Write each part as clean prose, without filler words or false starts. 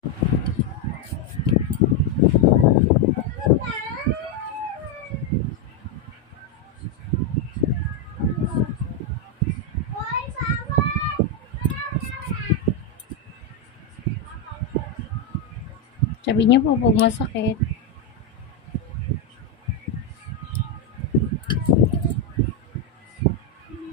Sabi niyo po pag masakit.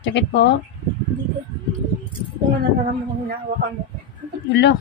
Sakit po? Ito yung nararamdaman kong hinahawakan mo. Ulo.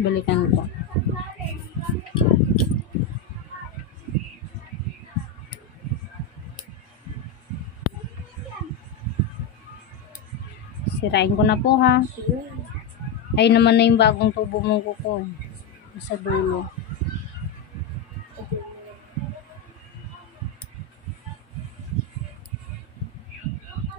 Balikan ko. Sirain ko na po ha. Ay naman na yung bagong tubo mong kuko. Sa dulo.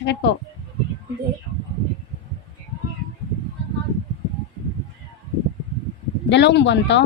Sakit po. Hindi. Dalawang buwan to?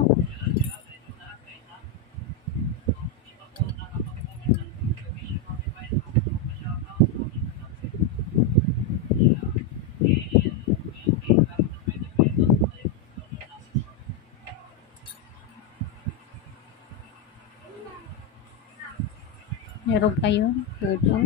Meron kayo? Puto.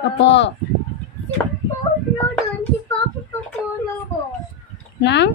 Opo. Nang?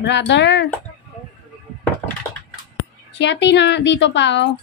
Brother. Si ate na dito pa oh.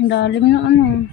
Ang dalim na ano.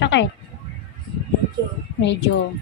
Sakit. Medyo.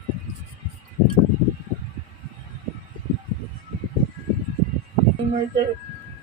Murder.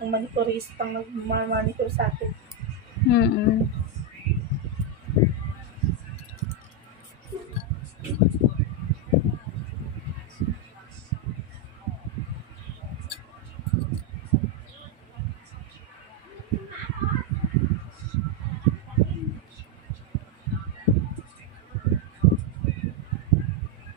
Ang manitoristang nag-monitor sa akin.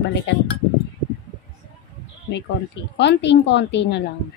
Balikan. May konti. Konting-konti na lang.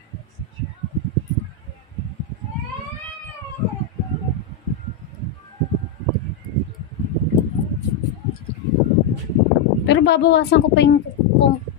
Pero babawasan ko pa yung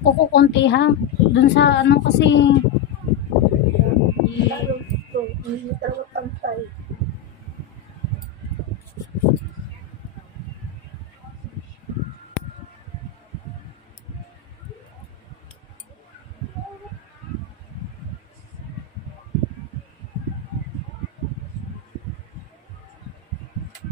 kukunti ha. Dun sa ano kasi Lalo ito. Hindi talaga pantay.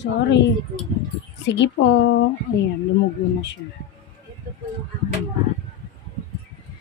Sorry. Sige po. Ayan, lumugo na siya. Ito po yung aking paan.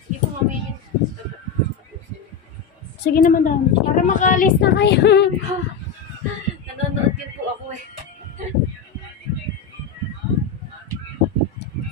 Sige po, mamaya yun. Sige naman daw. Para makaalis na kayo. Nanonood din po ako eh.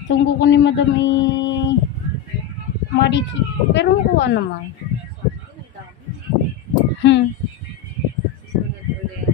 Tunggu ko ni Madam Mariki. Pero makuha naman. Ang dami. Susunod ulit.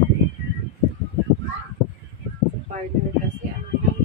Partner kasi ano lang.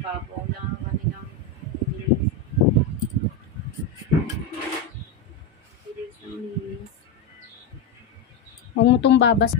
Ibabaw lang ang kanilang bilis. Bilis ang linis. Huwag mo itong babas.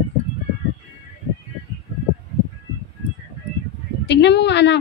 Tignan mo nga anak.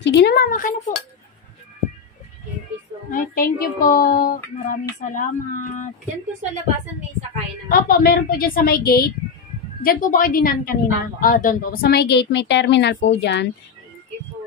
Sige na mama, ka na po. Thank you so much. Ay, thank you po. Maraming salamat. Yan po sa labasan may sakay ng Opo, meron po dyan sa may gate. Dyan po ba kayo dinan kanina? Doon po. Sa may gate, may terminal po dyan. thank you po.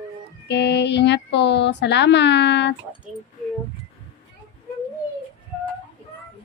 Okay, ingat po. Salamat. Thank you.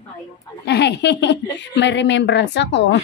Tayo pala. Ay, may remembrance ako.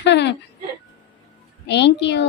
Thank you.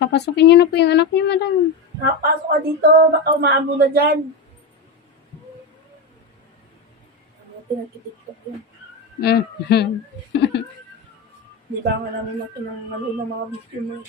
Papasukin niyo na po yung anak niyo, madam. Nakapasok ka dito, baka umaamo na dyan. Pinagkitiktok yun. Di ba nga namin makinangalo ng mga biktima.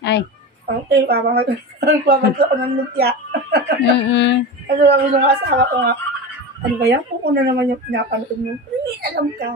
Ay. Okay, parang nagpapagod ako ng lutya. Ano lang yung asawa ko nga. Ano ba yan? Kung una naman yung pinapanood mo. Hindi, alam ka.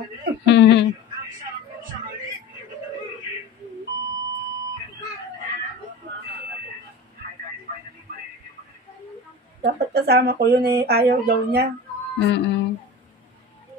Dapat kasama ko yun eh. Ayaw daw niya.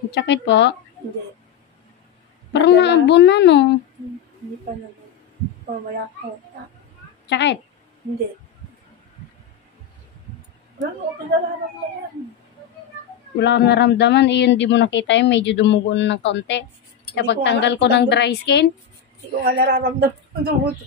Sakit po. Hindi. Parang naabon na, no? Hindi pa na. Oh, wala ko. Sakit. Hindi. Wala mo ko pinalaman mo yan. Wala kang naramdaman. Yun, di mo nakita yung medyo dumugo na ng kaunti. Kapag tanggal ko ng dry skin, Hindi ko nga nararamdaman ang dumuto.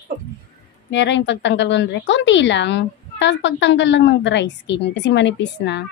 meron yung pagtanggal ko ng dry. Konti lang. Tapos pagtanggal lang ng dry skin, kasi manipis na.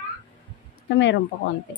Ito meron pa konti.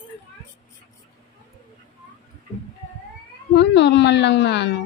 Normal lang na ano.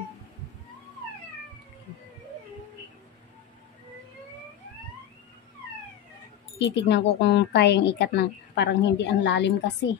Titignan ko kung kayang ikat ng parang hindi ang lalim kasi.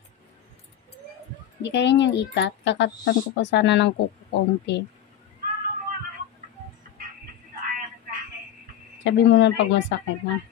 Hindi kaya niyang ikat. Kakatan ko pa sana ng kuko konti. Sabi mo na pag masakit na.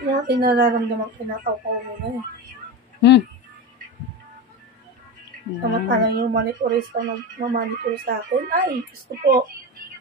Yung aking nararamdaman kinakaw-kaw mo na eh. Samantalang yung manicurista na manicure sa akin, ay, gusto po.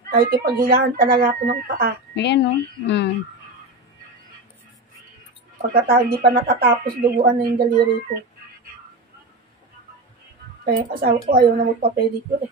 Kahit ipaghilaan talaga ako ng paa. Ayan, no? Pagkatapos, hindi pa natatapos, duguan na yung daliri ko. Kaya yung asawa ko ayaw na magpa-pedicure eh.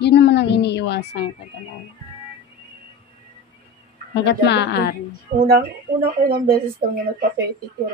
Yun naman ang iniiwasan ko talaga. Hanggat maaari. Unang beses daw niya nagpa-pedicure.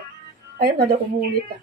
Ayaw na daw umulit ah.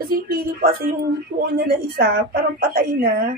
Kasi pili ko kasi yung tuon niya na isa, parang patay na.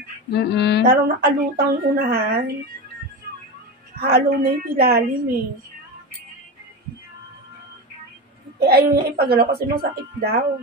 Parang nakalutang yung unahan. Halo na yung ilalim eh. Eh ayaw niya ipagalaw kasi masakit daw.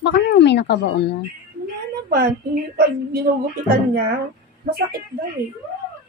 Baka naman may nakabaon na. Wala naman. Pag ginugupitan niya, masakit daw eh.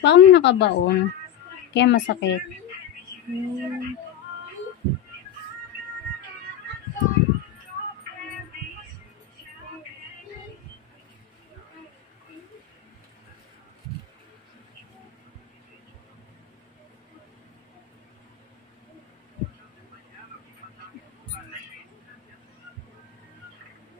Baka may nakabaon. Kaya masakit.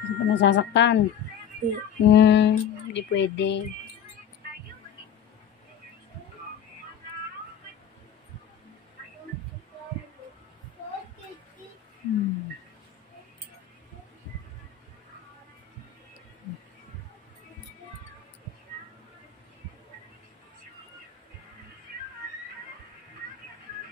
Hindi ka nasasaktan. Hindi pwede.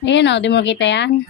Ayun o, di mo kita yan?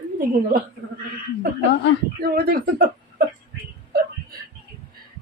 Hindi ko na ba? Oo. Hindi ko na ba?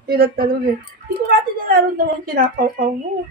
Tinatalog eh. Hindi ko kasi nararamdaman kinakaw-kaw mo.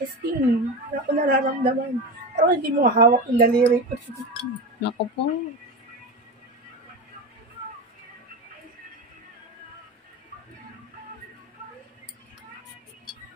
Kasi hindi ako nararamdaman. Pero hindi mo hawak yung daliri ko. Naku po.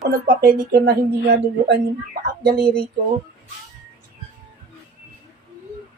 Ako nagpa-pedicure na hindi nga duguan yung daliri ko.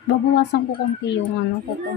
Babawasan ko konti yung ano ko po.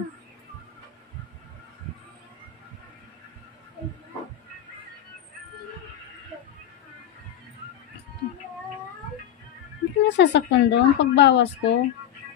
Hindi ko nasasaktan doon pagbawas ko.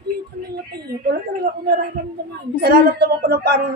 Hindi talaga kayo. Wala talaga ako nararamdaman. Nararamdaman ko na parang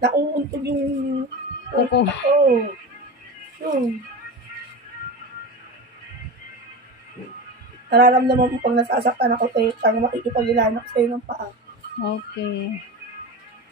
nauuntog yung Kuko. Oo. Yun. Nararamdaman ko pag nasasaktan ako sa'yo, tang makikipag-ilanak sa'yo ng paa. Okay.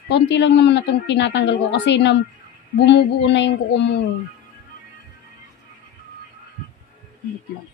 Konti lang naman na itong tinatanggal ko kasi bumubuo na yung kuko mo. Wait lang.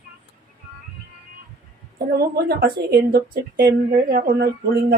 Alam mo po niya kasi end of September ako nagpuling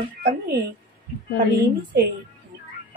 kalinis eh.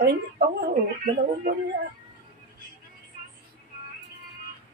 Ay, hindi pa nga dalawang buwan niya.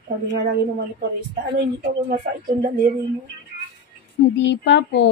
Sabi nga lagi ng manitorista, hindi pa ba masakit yung daliri mo? Hindi pa po.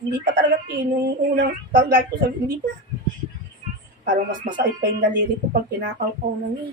Hindi pa talaga nung unang pag-like ko sabi, hindi pa. Parang mas masakit pa yung daliri ko pag kinakaw-kaw na niya.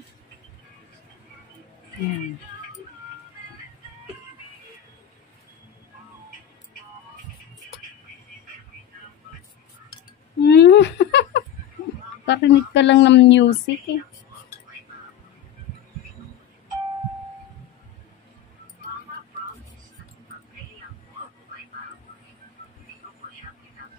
Parinig ka lang ng music eh.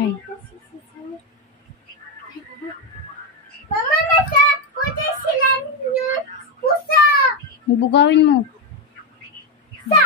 Ay. Mama, nasa puti sila yung puso. Bugawin mo. Sa?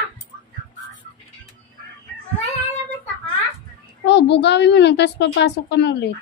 Mama, lalabas ako? Oh, bugawin mo lang tapos papasok ka na ulit.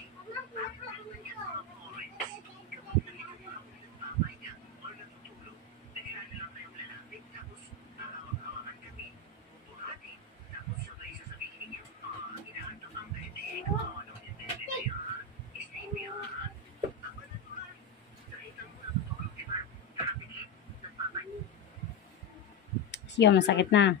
Siya, masakit na.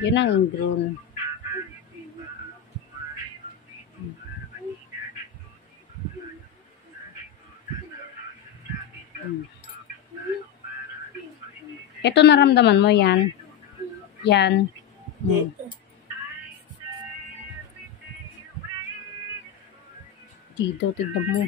Yun ang ingrown. Ito naramdaman mo yan. Yan. Dito, tignan mo.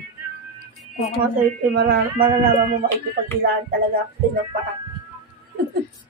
Kung masa'yo, malalaman mo makikipag-ilaan talaga ako ng paa.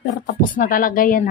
Pero tapos na talaga yan ha.